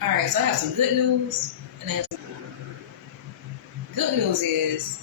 All right, so I have some good news, and then good news is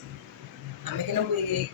I'm making a wig.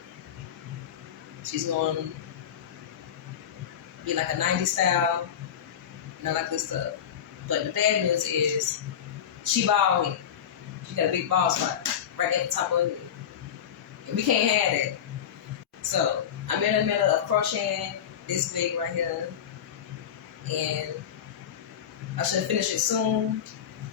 She's going to be like a 90s style, like this stuff. But the bad news is she bald. She got a big bald spot right at the top of her head. And we can't have that. So I'm in the middle of crocheting this wig right here. And I should finish it soon.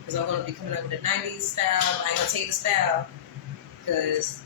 Because I'm going to be coming up with a 90s style. I ain't going to take the style. Because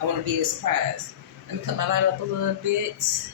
I want to be a surprise. Let me cut my light up a little bit.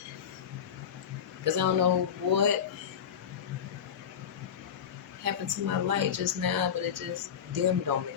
Because I don't know what happened to my light just now. But it just dimmed on me.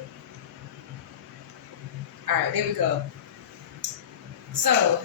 Alright, there we go. So,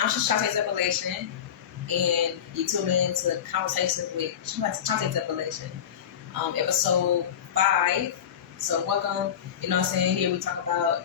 I'm Shante Depilation, and you tune in to Conversations with Shante Depilation, Ep.5. So, welcome. You know what I'm saying? Here we talk about,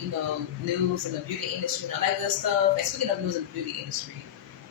news in the beauty industry and all that good stuff. And speaking of news in the beauty industry,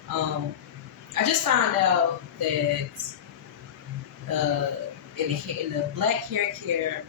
I just found out that in the black hair care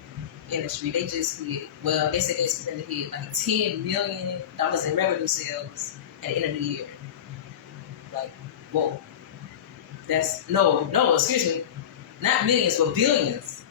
industry, they just hit, they said they're going to hit like $10 million in revenue sales at the end of the year. Like, whoa. That's, no, excuse me. Not millions, but billions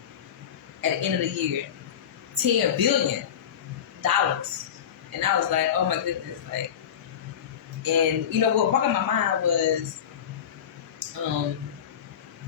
at the end of the year. $10 billion. And I was like, oh my goodness. Like, and what broke in my mind was a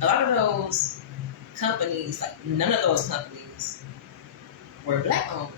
lot of those companies, like none of those companies were black owned.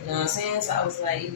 You know what I'm saying? So I was like,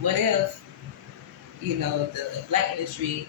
what if, the black industry,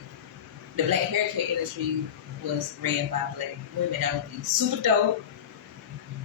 the black hair care industry was ran by black women? That would be super dope.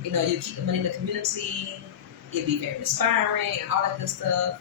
You keep the money in the community. It'd be very inspiring and all that good stuff.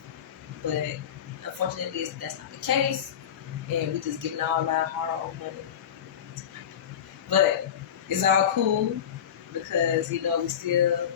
But unfortunately, that's not the case. And we just giving all our hard-earned money. But it's all cool because, we still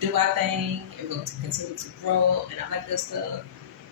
do our thing and we're going to continue to grow and all that good stuff.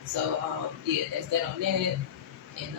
So, that's that on that. And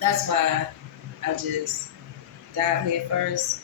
that's why I just dive head first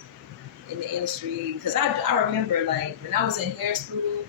in the industry. Because I remember, like, when I was in hair school,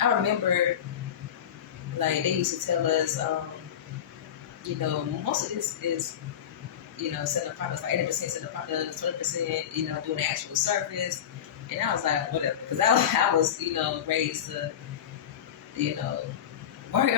I remember, like, they used to tell us, most of this is, selling products, like 80% selling products, 20%, doing the actual service. And I was like, whatever. Because I was, raised to, work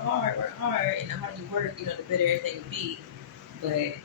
hard. And the harder you work, the better everything will be. But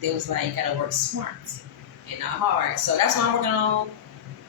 they was like, you gotta work smart and not hard. So that's what I'm working on.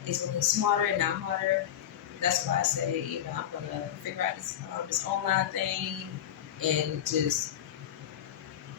It's working smarter and not harder. That's why I say, I'm gonna figure out this online thing and just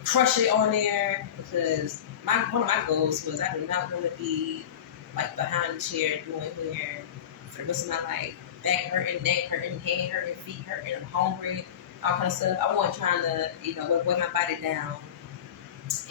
crush it on there, because one of my goals was I do not want to be like behind the chair doing hair for the rest of my life. Back hurting, neck hurting, hand hurting, feet hurting, I'm hungry, all kind of stuff. I wasn't trying to, weigh my body down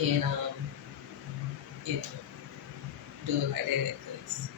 and do it like that, because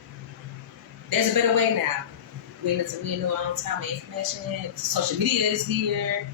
there's a better way now. We know on time of information. Social media is here.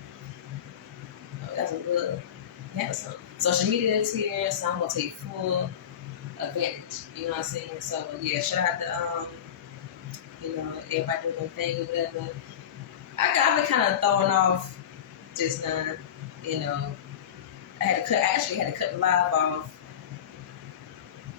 Oh, that's a good. Yeah, so social media is here, so I'm gonna take full advantage. You know what I'm saying? So yeah, shout out to everybody doing their thing or whatever. I've been kind of thrown off just now. I actually had to cut the live off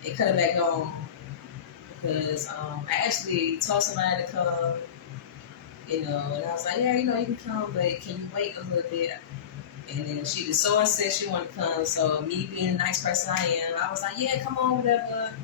and cut it back on because I actually told somebody to come. And I was like, yeah, you can come, but can you wait a little bit? And then she was so insistent she wanted to come. So me being the nice person I am, I was like, yeah, come on, whatever.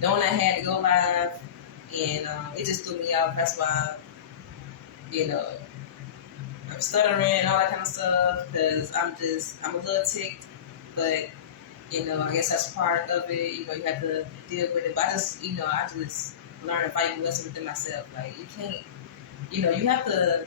Knowing I had to go live, and it just threw me off. That's why, I'm stuttering and all that kind of stuff because I'm a little ticked. But, I guess that's part of it. You have to deal with it. But I just learned a valuable lesson within myself. Like, you can't, you have to,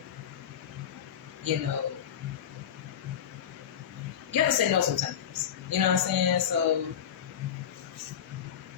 you have to say no sometimes. You know what I'm saying? So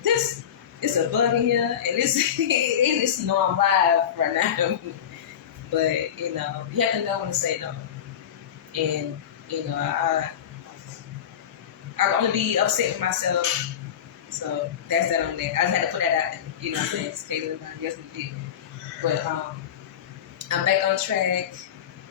this is a bug in here, and it's I'm live right now. But you have to know when to say no. And I only be upset with myself So that's that on that. I just had to put that out there, you know what I'm saying? Just in case anybody else did. But I'm back on track.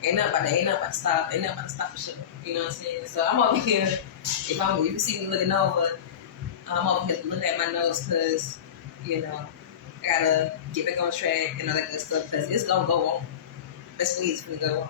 Ain't nothing about to stop. Ain't nothing about to stop for sure. You know what I'm saying? So I'm over here. If you see me looking over, I'm over here looking at my notes because, you know, I gotta get back on track and all that good stuff because it's gonna go on. That's what it's gonna go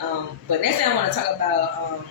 on. But next thing I want to talk about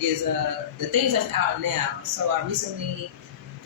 is the things that's out now. So I recently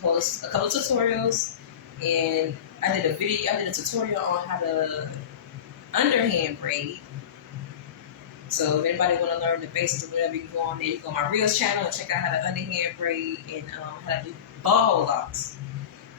posted a couple tutorials, and I did a tutorial on how to underhand braid. So if anybody want to learn the basics or whatever, you can go on there. You go on my Reels channel and check out how to underhand braid and how to do ball locks.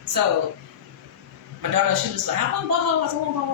So my daughter, she was like, I want ball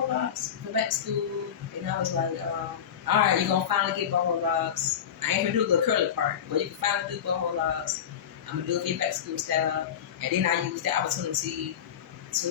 locks. Go back to school. And I was like, all right, you're going to finally get ball locks. I ain't going to do the curly part, but you can finally do ball locks. I'm going to do it get back to school style. And then I used the opportunity to,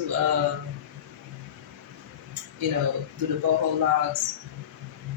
do the boho locks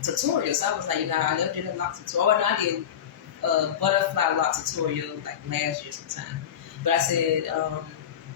tutorial. So I was like, I never did a lock tutorial. Oh, no, I did a butterfly lock tutorial like last year sometime. But I said,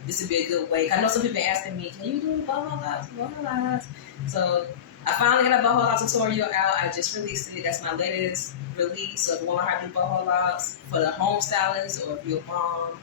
this would be a good way. I know some people asking me, can you do boho locks? So I finally got a boho lock tutorial out. I just released it. That's my latest release. So if you want to learn how to do boho locks for the home stylist, or if you're a mom,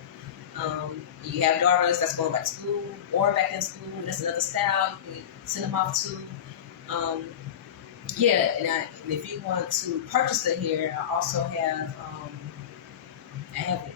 you have daughters that's going back to school or back in school, that's another style you can send them off to. And if you want to purchase the hair, I also have it.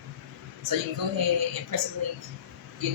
So you can go ahead and press a link, in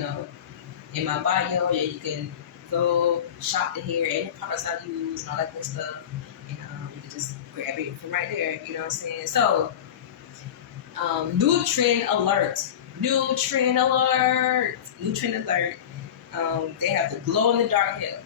my bio. Yeah, you can go shop the hair and the products I use and all that good stuff. And you can just grab it from right there, you know what I'm saying? So, new trend alert. They have the glow in the dark hair.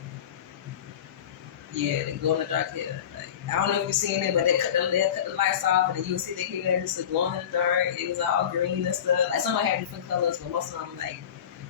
Yeah, the glow in the dark hair. Like, I don't know if you've seen it, but they cut the lights off, and then you see the hair just glowing in the dark. It was all green and stuff. Like, some had different colors, but most of them like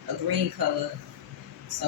a green color. So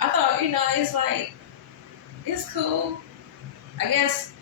I thought, it's like, it's cool. I guess,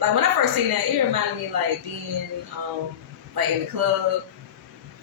like, when I first seen that, it reminded me like being like in the club,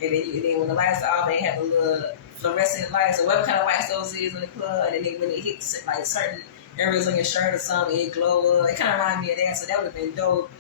and then when the lights are off, they have the little fluorescent lights or whatever kind of lights those is in the club, and then when it hits like certain areas on your shirt or something, it glow up. It kind of reminded me of that, so that would have been dope.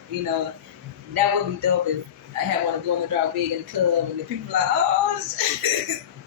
That would be dope if I had one to glow in the dark wig in the club, and the people like, oh,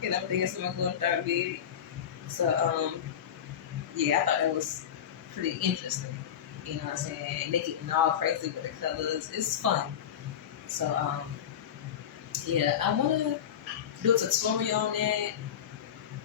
dancing my glow in the dark wig. So I thought that was pretty interesting. You know what I'm saying? And they getting all crazy with the colors. It's fun. So I want to do a tutorial on that.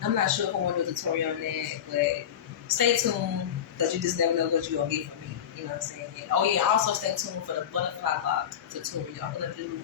I'm not sure if I want to do a tutorial on that, but stay tuned, because you just never know what you're going to get from me. You know what I'm saying? Oh, yeah, also stay tuned for the butterfly lock tutorial. I'm going to do,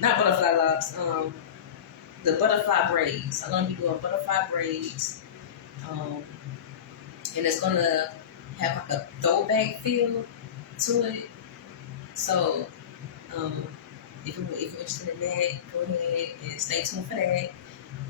not butterfly locks, the butterfly braids. I'm going to be doing butterfly braids, and it's going to have like a throwback feel to it. So, if you're interested in that, go ahead and stay tuned for that.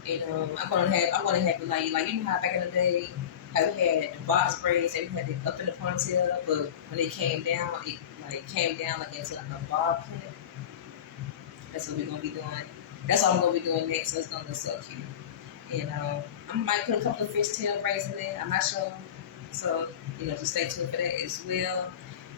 And I'm gonna have it like how back in the day, how we had the box braids and we had it up in the ponytail, but when it came down, came down like into like a bob clip. That's what we're gonna be doing. That's all I'm gonna be doing next. So it's gonna look so cute. And I might put a couple of fishtail braids in there. I'm not sure. So just stay tuned for that as well.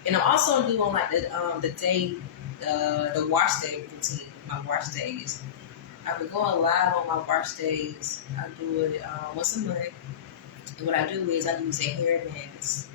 And I'm also doing like the wash day routine, my wash days. I've been going live on my wash days. I do it once a month. And what I do is I use a hair mask.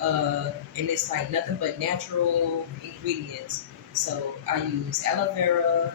And it's like nothing but natural ingredients. So I use aloe vera,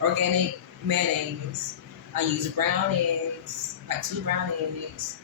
organic mayonnaise. I use brown eggs, like 2 brown eggs.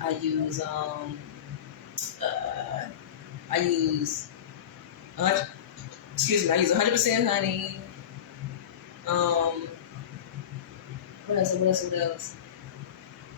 I use 100% honey. What else?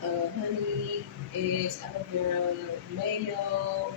Honey, eggs, aloe vera, mayo.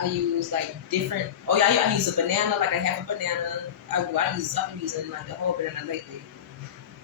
I use like different. Oh yeah, I use a banana, like I have a banana. I've been using like the whole banana lately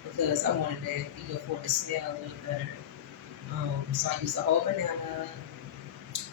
because I wanted that, for it to smell a little better. So I use the whole banana,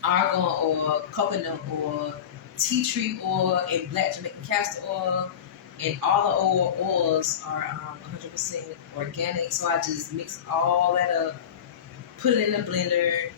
argan oil, coconut oil, tea tree oil, and black Jamaican castor oil. And all the oils are 100% organic. So I just mix all that up, put it in the blender,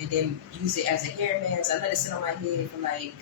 and then use it as a hair mask. I let it sit on my head for like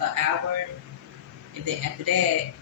an hour, and then after that,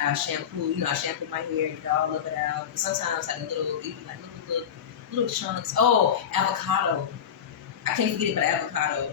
I shampoo. I shampoo my hair, get all of it out. Sometimes like even like little chunks. Oh, avocado! I can't forget about avocado.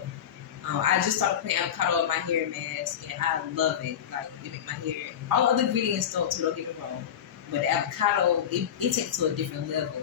I just started putting avocado in my hair mask, and I love it. Like, it make my hair. All other ingredients don't too. Don't get me wrong, but the avocado it takes it to a different level.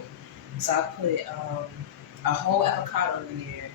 So I put a whole avocado in there.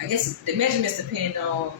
I guess the measurements depend on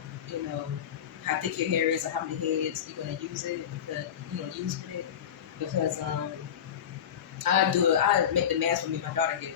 how thick your hair is or how many heads you're gonna use it because use with it because I make the mask for me and my daughter hair,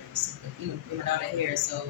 with my daughter hair. So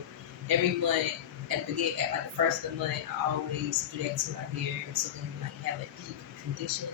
every month at the beginning, at like the first of the month, I always do that to our hair so we can like have a deep condition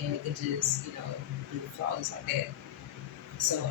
and we can just do flawless like that. So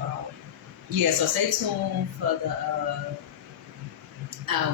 yeah, so stay tuned for the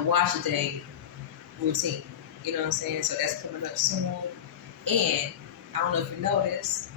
wash a day routine. You know what I'm saying? So that's coming up soon. And I don't know if you noticed,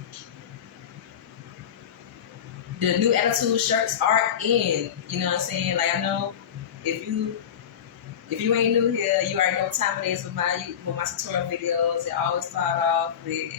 the new attitude shirts are in. You know what I'm saying? Like I know if you ain't new here, you already know what time it is with my tutorial videos. It always start off with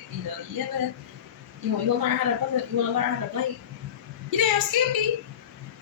you wanna learn how to blink. You damn Skippy.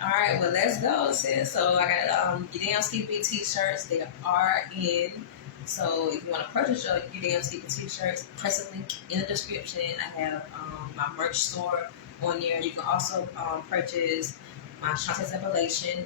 All right, well let's go, sis. So I got your damn Skippy t-shirts. They are in. So if you want to purchase your damn Skippy t-shirts, press the link in the description. I have my merch store on there. You can also purchase my Shantae's Appellation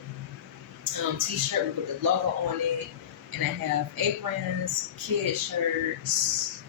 t-shirt with the logo on it, and I have aprons, kid shirts,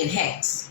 and hats.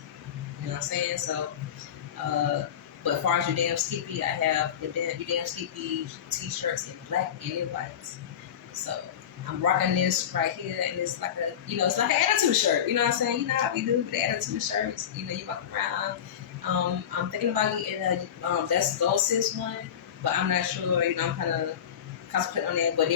You know what I'm saying? So, but as far as your damn Skippy, I have your damn Skippy t-shirts in black and in white. So I'm rocking this right here, and it's like it's like an attitude shirt. You know what I'm saying? You know how we do with the attitude shirts. You walk around. I'm thinking about getting that's Gold Sis one, but I'm not sure. I'm kind of concentrating on that. But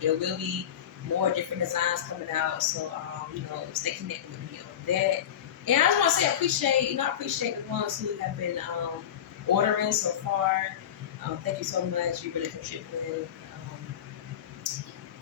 there will be more different designs coming out. So stay connected with me on that. And I just want to say I appreciate the ones who have been ordering so far. Thank you so much. You really contributed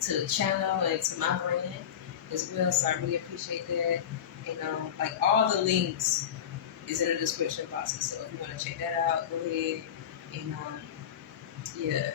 to the channel and to my brand as well. So I really appreciate that. And like all the links is in the description box. So if you want to check that out, go ahead. And yeah.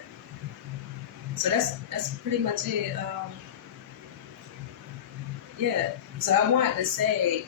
So that's pretty much it. Yeah. So I wanted to say,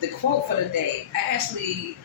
the quote for the day. I actually,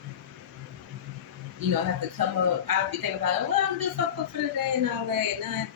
have to come up. I'll be thinking about, well, I'm gonna do a quote for the day and all that. And I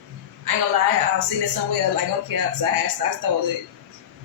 ain't gonna lie, I've seen it somewhere. Like, okay, so I stole it.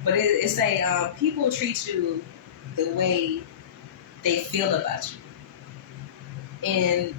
But it say, people treat you the way they feel about you, and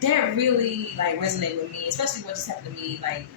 that really like resonated with me, especially what just happened to me like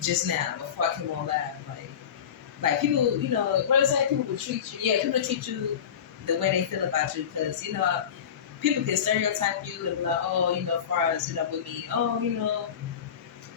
just now before I came on live. Like people, what is that? People will treat you. Yeah, people treat you the way they feel about you because people can stereotype you and be like, oh, as far as with me, oh,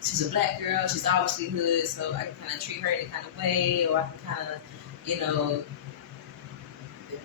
she's a black girl, she's obviously hood, so I can kind of treat her in a kind of way, or I can kind of,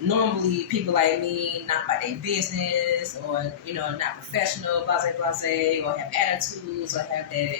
normally people like me not about their business, or not professional, blase, or have attitudes, or have that,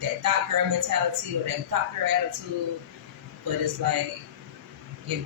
that thought girl mentality or that thought girl attitude. But it's like, you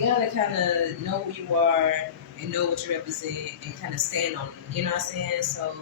gotta kind of know who you are and know what you represent and kind of stand on it. You know what I'm saying? So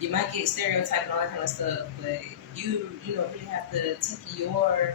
you might get stereotyped and all that kind of stuff, but you really have to take your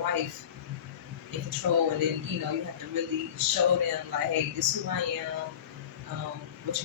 life in control, and then you have to really show them like, hey, this is who I am. What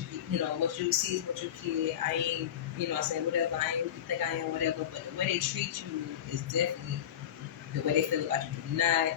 you see is what you get. I ain't, I say whatever. I ain't what you think I am, whatever. But the way they treat you is definitely the way they feel about you. Do not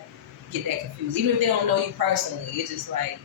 get that confused. Even if they don't know you personally, it's just like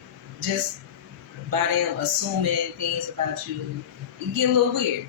by them assuming things about you, it can get a little weird.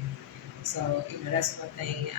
So that's one thing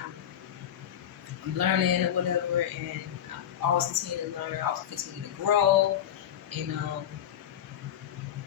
I'm learning or whatever, and I'm always continue to learn, always continue to grow, and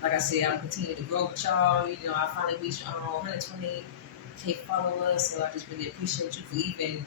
like I said, I'm continuing to grow with y'all. I finally reached 120K followers, so I just really appreciate you for even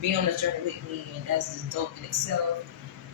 be on the journey with me, and that's just dope in itself.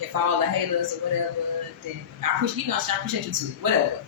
And for all the haters or whatever, then I appreciate I appreciate you too. Whatever,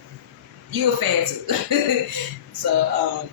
you a fan too. So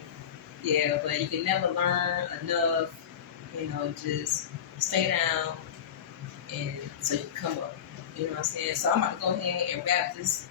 yeah, but you can never learn enough. Just stay down, and so you can come up. You know what I'm saying? So I'm about to go ahead and wrap this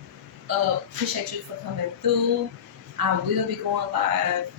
up. Appreciate you for coming through. I will be going live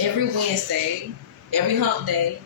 every Wednesday, every hump day,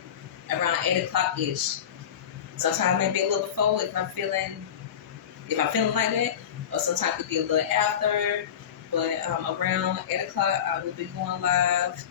around 8 o'clock ish. Sometimes maybe a little before if I'm feeling like that, or sometimes it could be a little after. But around 8 o'clock, I will be going live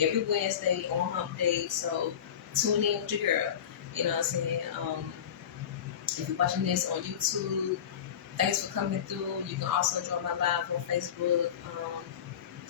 every Wednesday on hump day. So tune in with your girl. You know what I'm saying? If you're watching this on YouTube, thanks for coming through. You can also join my live on Facebook.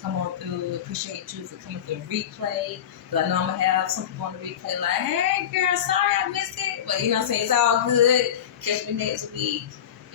Come on through. Appreciate you for coming through replay. Because I know I'm going to have some people on the replay like, hey, girl, sorry I missed it. But, you know what I'm saying? It's all good. Catch me next week.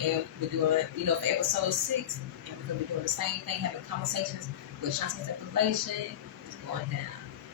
And we're doing, for episode 6, and we're going to be doing the same thing, having conversations with Shantae's Appellation. It's going down.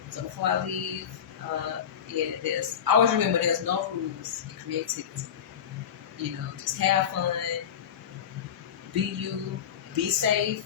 So before I leave, always remember there's no rules in creativity. Just have fun. Be you. Be safe.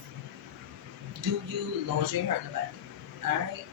Do you as long as you ain't hurt nobody. All right?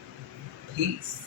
Peace.